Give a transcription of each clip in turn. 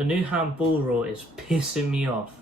The new handball rule is pissing me off.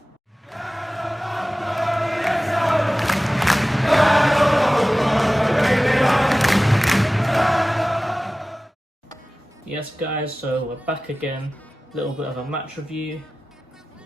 Yes guys, so we're back again. Little bit of a match review,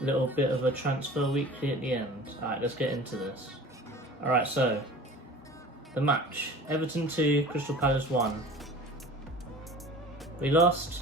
little bit of a transfer weekly at the end. Alright, let's get into this. Alright, so the match. Everton 2, Crystal Palace 1. We lost.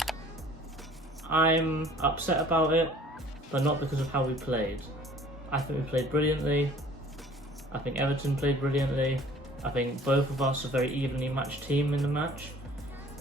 I'm upset about it, but not because of how we played. I think we played brilliantly. I think Everton played brilliantly. I think both of us are a very evenly matched team in the match.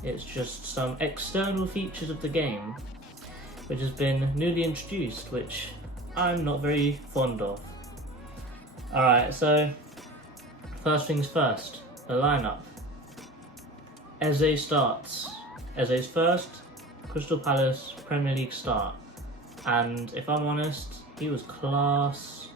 It's just some external features of the game which has been newly introduced, which I'm not very fond of. Alright, so first things first, the lineup. Eze starts. Eze's first Crystal Palace Premier League start, and if I'm honest, he was class.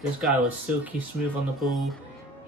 This guy was silky smooth on the ball.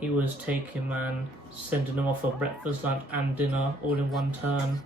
He was taking man, sending him off for breakfast, lunch and dinner all in one turn.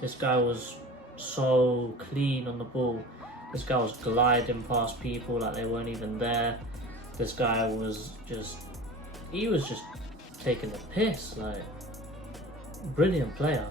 This guy was so clean on the ball. This guy was gliding past people like they weren't even there. This guy was just, he was just taking the piss. Like, brilliant player.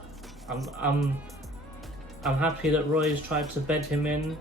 I'm happy that Roy's tried to bed him in,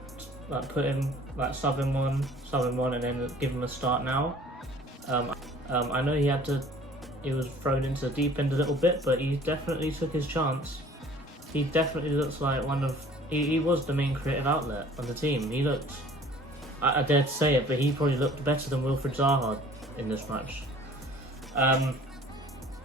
like put him, like sub him on, and then give him a start now. I know he was thrown into the deep end a little bit, but he definitely took his chance. He definitely looks like he was the main creative outlet on the team. He looked, I dare to say it, but he probably looked better than Wilfried Zaha in this match.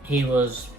He was,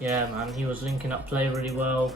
yeah man, he was linking up play really well,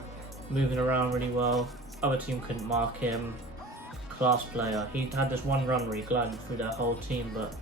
moving around really well. Other team couldn't mark him. Class player. He had this one run where he glided through that whole team, but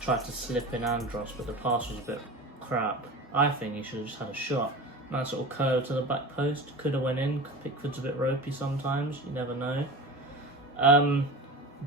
tried to slip in Andros, but the pass was a bit crap. I think he should have just had a shot. Nice little curve to the back post. Could have went in. Pickford's a bit ropey sometimes. You never know.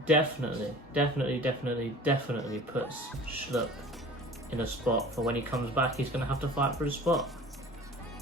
Definitely puts Schlupp in a spot for when he comes back. He's going to have to fight for his spot.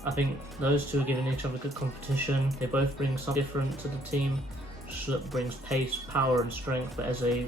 I think those two are giving each other good competition. They both bring something different to the team. Schlupp brings pace, power and strength, but Eze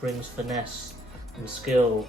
brings finesse and skill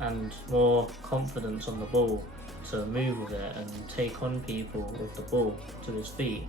and more confidence on the ball to move with it and take on people with the ball to his feet.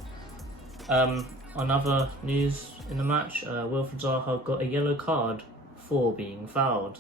On other news in the match, Wilfried Zaha got a yellow card for being fouled.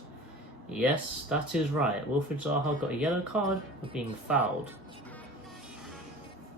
Yes, that is right. Wilfried Zaha got a yellow card for being fouled.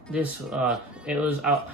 This it was a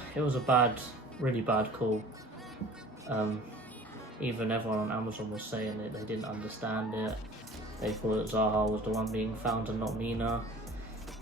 really bad call. Even everyone on Amazon was saying that they didn't understand it. They thought that Zaha was the one being fouled and not Mina.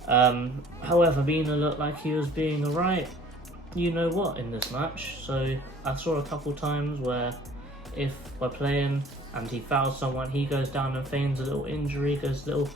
However, Mina looked like he was being alright, you know what, in this match. So I saw a couple times where if we're playing and he fouls someone, he goes down and feigns a little injury, goes a little,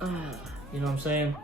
you know what I'm saying?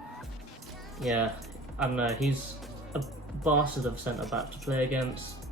Yeah, I don't know, he's a bastard of centre-back to play against.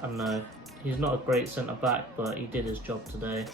I don't know, he's not a great centre-back, but he did his job today.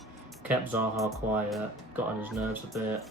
Kept Zaha quiet, got on his nerves a bit.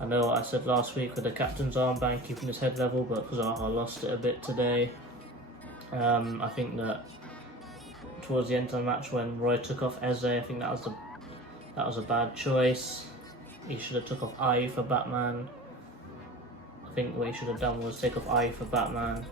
I know what I said last week with the captain's armband keeping his head level, but Zaha lost it a bit today. I think that towards the end of the match when Roy took off Eze, I think that was a bad choice. He should have took off Ayew for Batman. I think what he should have done was take off Ayew for Batman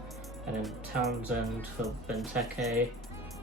and then Townsend for Benteke.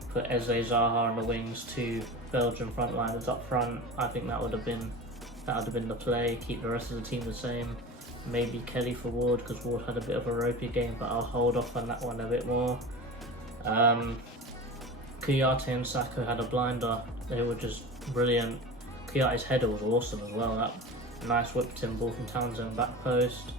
Put Eze, Zaha on the wings, two Belgian frontliners up front. I think that would have been the play. Keep the rest of the team the same. Maybe Kelly for Ward, because Ward had a bit of a ropey game, but I'll hold off on that one a bit more. Kouyaté and Saka had a blinder. They were just brilliant. Kouyaté's header was awesome as well. That nice whipped in ball from Townsend back post.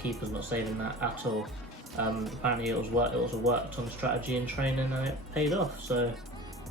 Keeper's not saving that at all. Apparently it was a worked on strategy in training and it paid off. So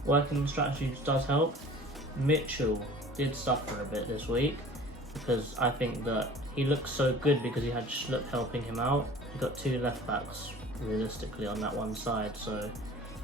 working on strategy does help. Mitchell did suffer a bit this week because I think that he looked so good because he had Schlupp helping him out. He got two left backs realistically on that one side, so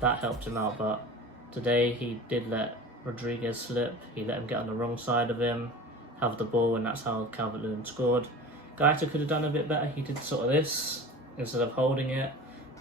that helped him out. But today he did let Rodriguez slip. He let him get on the wrong side of him, have the ball, and that's how Calvert-Lewin scored. Gaeta could have done a bit better. He did sort of this instead of holding it.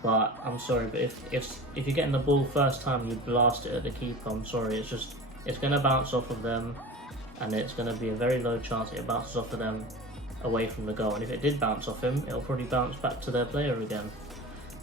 But I'm sorry, but if you're getting the ball first time, you blast it at the keeper. I'm sorry, it's going to bounce off of them, and it's going to be a very low chance it bounces off of them away from the goal. And if it did bounce off him, it'll probably bounce back to their player again.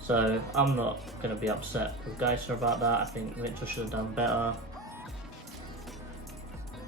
So I'm not going to be upset with Geiser about that. I think Mitchell should have done better.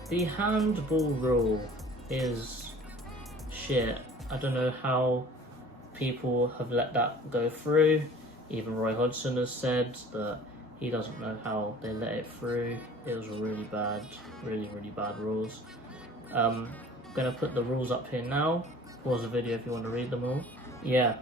The handball rule is shit. I don't know how people have let that go through. Even Roy Hodgson has said that he doesn't know how they let it through. It was really bad, really bad rules. I'm gonna put the rules up here now. Pause the video if you want to read them all. Yeah.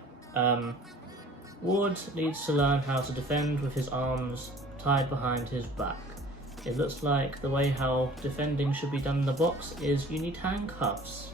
Ward needs to learn how to defend with his arms tied behind his back. It looks like the way how defending should be done in the box is you need handcuffs.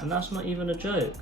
And that's not even a joke.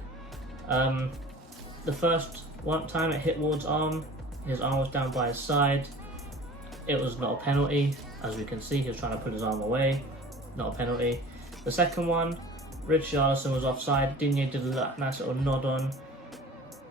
The first one time it hit Ward's arm, his arm was down by his side. It was not a penalty. As we can see, he was trying to put his arm away. Not a penalty. The second one, Richarlison was offside. Digne did a nice little nod on.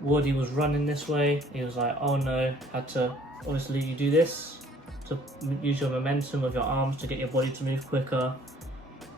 Wardy was running this way. He was like, oh no, had to, obviously you do this to use your momentum of your arms to get your body to move quicker.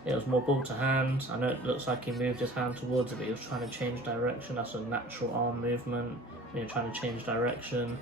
It was more ball to hand. I know it looks like he moved his hand towards it, but he was trying to change direction. That's a natural arm movement when you're trying to change direction.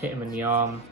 Hit him in the arm.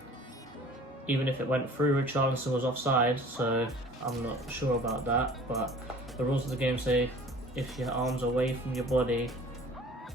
Even if it went through, Richarlison was offside, so I'm not sure about that. But the rules of the game say if your arm's away from your body,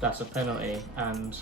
that's a penalty. And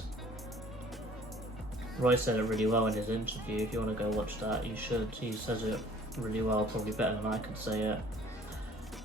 Roy said it really well in his interview. If you want to go watch that, you should. He says it really well, probably better than I could say it.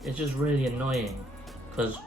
It's just really annoying because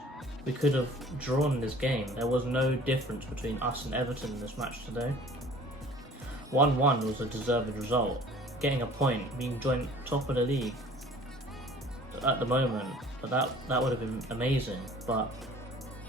we could have drawn this game. There was no difference between us and Everton in this match today. 1-1 was a deserved result. Getting a point, being joint top of the league at the moment, but that would have been amazing. But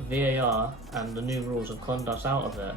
VAR and the new rules have conned us out of it.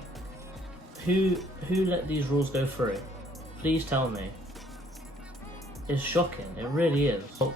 Who let these rules go through? Please tell me. It's shocking, it really is. Oh,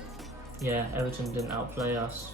yeah, Everton didn't outplay us,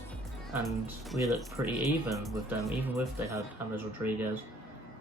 and we looked pretty even with them, even if they had James Rodriguez,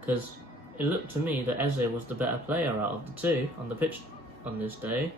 because it looked to me that Eze was the better player out of the two on the pitch on this day.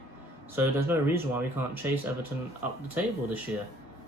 So there's no reason why we can't chase Everton up the table this year.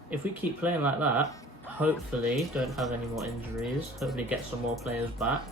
If we keep playing like that, hopefully don't have any more injuries, hopefully get some more players back,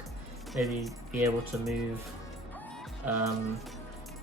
maybe be able to move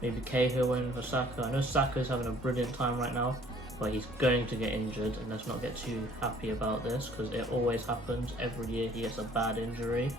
maybe Cahill in for Saka. I know Saka's having a brilliant time right now, but he's going to get injured, and let's not get too happy about this because it always happens. Every year he gets a bad injury,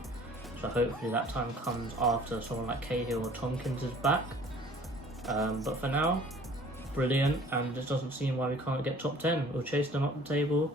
so hopefully that time comes after someone like Cahill or Tompkins is back. But for now, brilliant, and it doesn't seem why we can't get top 10. We'll chase them up the table,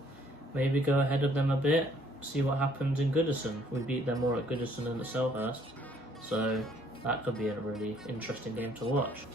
maybe go ahead of them a bit, see what happens in Goodison. We beat them more at Goodison than at Selhurst, so that could be a really interesting game to watch.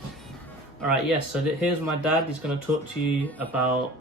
Alright, yes, so here's my dad. He's going to talk to you about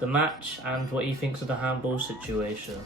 the match and what he thinks of the handball situation.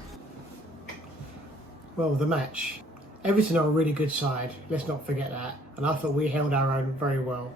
Well, the match. Everton are a really good side, let's not forget that. And I thought we held our own very well.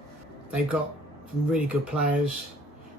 They got some really good players.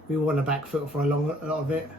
We were on the back foot for a lot of it,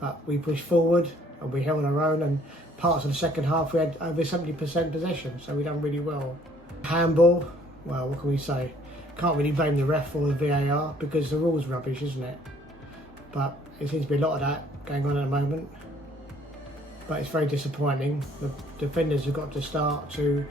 but we pushed forward and we held our own, and parts of the second half we had over 70% possession, so we done really well. Handball, well, what can we say? Can't really blame the ref or the VAR because the rule's rubbish, isn't it? But it seems to be a lot of that going on at the moment. But it's very disappointing. The defenders have got to start to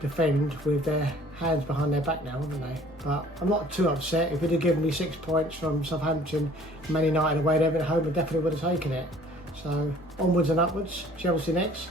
defend with their hands behind their back now, haven't they? But I'm not too upset. If we'd have given me 6 points from Southampton, Man United away, Everton at home, I definitely would have taken it. So onwards and upwards. Chelsea next.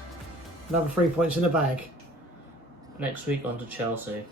Another 3 points in the bag. Next week on to Chelsea.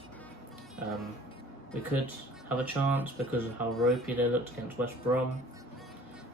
We could have a chance because of how ropey they looked against West Brom,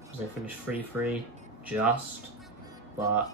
because they finished 3-3 just, but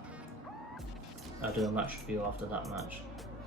I'll do a match review after that match.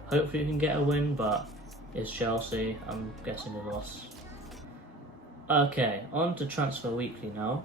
Hopefully we can get a win, but it's Chelsea. I'm guessing a loss. Okay, on to Transfer Weekly now.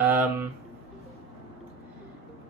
Ryan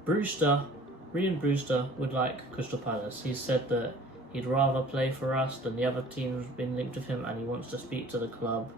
Brewster would like Crystal Palace. He said that he'd rather play for us than the other teams been linked with him, and he wants to speak to the club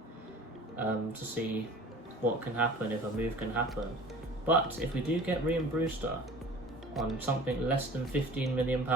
to see what can happen, if a move can happen. But if we do get Ryan Brewster on something less than £15 million.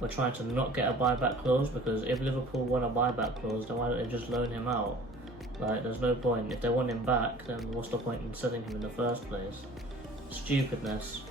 We're trying to not get a buyback clause, because if Liverpool want a buyback clause, then why don't they just loan him out? Like, there's no point. If they want him back, then what's the point in selling him in the first place? Stupidness.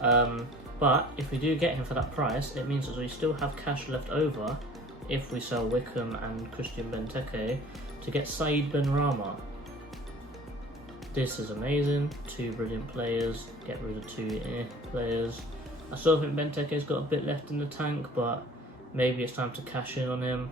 But if we do get him for that price, it means that we still have cash left over if we sell Wickham and Christian Benteke to get Said Benrahma. This is amazing. 2 brilliant players. Get rid of 2 players. I still think Benteke's got a bit left in the tank, but maybe it's time to cash in on him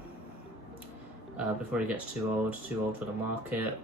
before he gets too old for the market.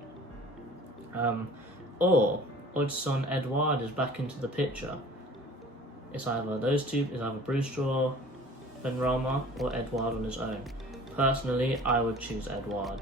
Or Odsonne Edouard is back into the picture. It's either those two, it's either Brewster, Benrahma, or Edouard on his own. Personally, I would choose Edouard.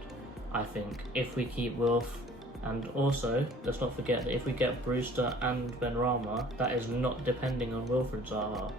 I think if we keep Wilf, and also let's not forget that if we get Brewster and Benrahma, that is not depending on Wilfried Zaha.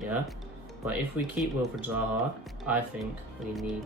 Yeah, but if we keep Wilfried Zaha, I think we need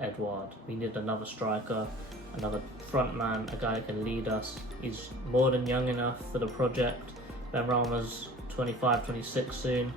Edouard. We need another striker, another front man, a guy that can lead us. He's more than young enough for the project. Benrahma's 25, 26 soon.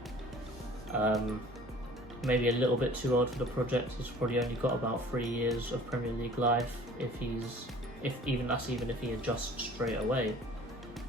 Maybe a little bit too old for the project. He's probably only got about 3 years of Premier League life, if even if he adjusts straight away.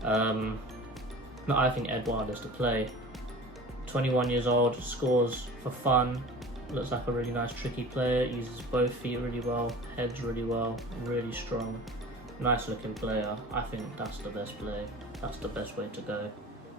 But I think Edouard is to play. 21 years old, scores for fun, looks like a really nice tricky player, uses both feet really well, heads really well, really strong, nice looking player. I think that's the best play. That's the best way to go.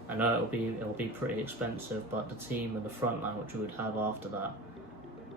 I know it'll be pretty expensive, but the team and the front line which we would have after that,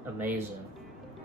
amazing.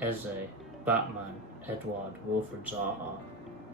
Eze, Batman, Edouard, Wilfried Zaha.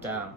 Damn,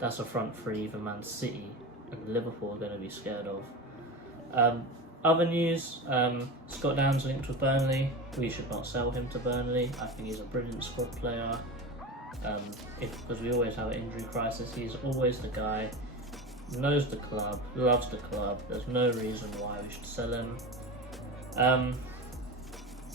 that's a front three even Man City and Liverpool are going to be scared of. Other news, Scott Downs linked with Burnley. We should not sell him to Burnley. I think he's a brilliant squad player. Because we always have an injury crisis, he's always the guy. Knows the club, loves the club. There's no reason why we should sell him.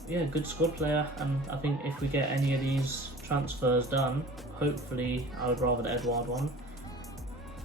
Yeah, good squad player, and I think if we get any of these transfers done, hopefully I would rather the Edouard one.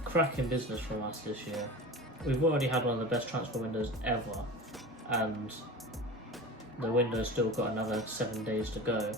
Cracking business from us this year. We've already had one of the best transfer windows ever, and the window's still got another 7 days to go.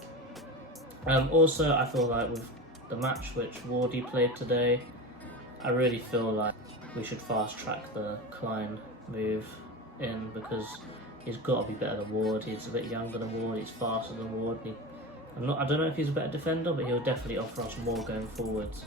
Also, I feel like with the match which Wardy played today, I really feel like we should fast track the Klein move in, because he's got to be better than Ward. He's a bit younger than Ward, he's faster than Ward. I don't know if he's a better defender, but he'll definitely offer us more going forwards.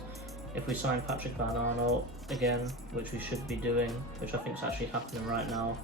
If we sign Patrick Van Arnold again, which we should be doing, which I think is actually happening right now,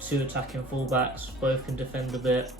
2 attacking fullbacks, both can defend a bit.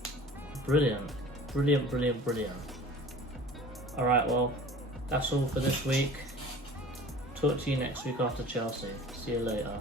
Brilliant, brilliant, brilliant, brilliant. Alright, well, that's all for this week. Talk to you next week after Chelsea. See you later.